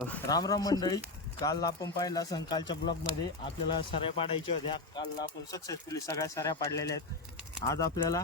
राम राम मंडळी, काल आपण पाहिलं असं कालच्या ब्लॉगमध्ये आपल्याला सऱ्या पाडायच्या होत्या. काल आपण सक्सेसफुली सगळ्या सऱ्या पाडलेल्या आहेत. आज आपल्याला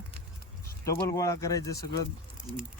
डबल गोळा करायचं, सगळं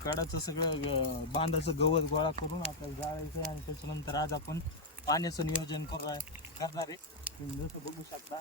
काडाचं सगळं बांधाचं गवत गोळा करून आपल्याला जाळायचं आहे. आणि त्याच्यानंतर आज आपण पाण्याचं नियोजन करणार आहे. तुम्ही जसं बघू शकता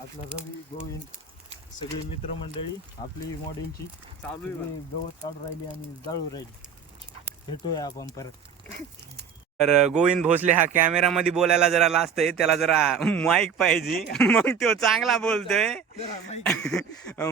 आपलं रवी गोविंद सगळी मित्रमंडळी आपली मॉडेलची चालू आहे, गवत काढून राहिली आणि जाळू राहिली. भेटूया आपण परत. तर गोविंद भोसले हा कॅमेरामध्ये बोलायला जरा लाजतोय, त्याला जरा माईक पाहिजे, मग तो चांगला बोलतोय.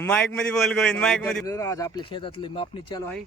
माईक मध्ये बोल गोविंद, माईक मध्ये. आज आपल्या शेतातले मापणी चालू आहे.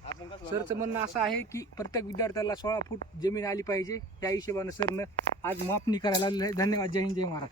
सरचं म्हणणं असं आहे की प्रत्येक विद्यार्थ्याला 16 फूट जमीन आली पाहिजे. त्या हिशोबाने सरनं आज मापणी करायला आलेलं आहे. धन्यवाद. जय हिंद, जय महाराज.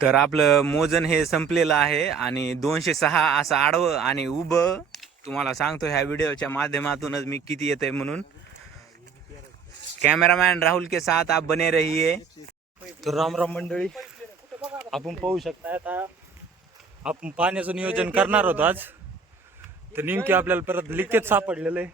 तर आपलं मोजन हे संपलेलं आहे आणि 206 असं आडवं आणि उभं तुम्हाला सांगतो ह्या व्हिडिओच्या माध्यमातूनच मी किती येतंय म्हणून. कॅमेरामॅन राहुल के साथ आप बने रहिए. तर राम राम मंडळी, आपण पाहू शकता आता आपण पाण्याचं नियोजन करणार होतो आज. तर नेमके आपल्याला परत लिकेज सापडलेलं आहे.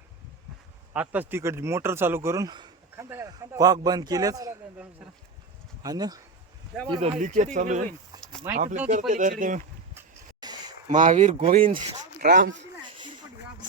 आताच तिकडची मोटर चालू करून कॉक बंद केलेत आणि इथं लिकेज चालू आहे. आपले करते धरते महावीर, गोविंद, राम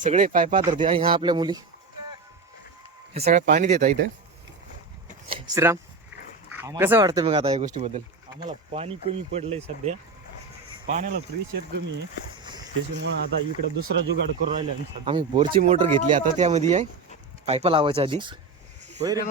सगळे पायपात होते आणि ह्या आपल्या मुली हे सगळं पाणी देतात इथं. श्रीराम, कसं वाटतं मग आता या गोष्टीबद्दल? आम्हाला पाणी कमी पडलंय सध्या, पाण्याला प्रेशर कमी आहे. त्याच्यामुळे आता इकडे दुसरा जुगाड करून राहिला. आम्ही बोरची मोटर घेतली आता, त्यामध्ये आहे पाईपा लावायच्या आधी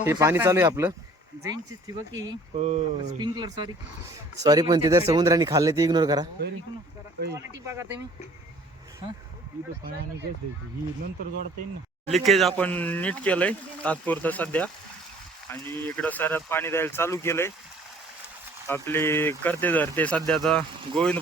हे पाणी चालू आहे आपलं. स्प्रिंकलर सॉरी पण ते जर समुद्राने खाल्ले ते इग्नोर करा. ही नंतर जोडता येईल ना. लिकेज आपण नीट केलंय तात्पुरतं सध्या, आणि इकडं सऱ्यात पाणी द्यायला चालू केलंय. आपले करते धरते सध्या आता गोविंद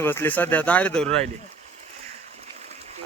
बसले सध्या दारे धरून राहिले.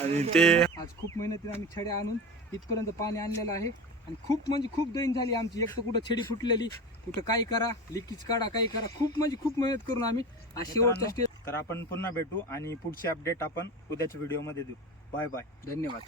आणि ते आज खूप मेहनतीने आम्ही छडे आणून इथपर्यंत पाणी आणलेलं आहे. आणि खूप म्हणजे खूप दैन झाली आमची. एक तर कुठं छडी फुटलेली, कुठं काय करा, लिकेज काढा, काय करा, खूप म्हणजे खूप मेहनत करून आम्ही आज शेवटचा स्टेज. तर आपण पुन्हा भेटू आणि पुढची अपडेट आपण उद्याच्या व्हिडिओमध्ये देऊ. बाय बाय, धन्यवाद.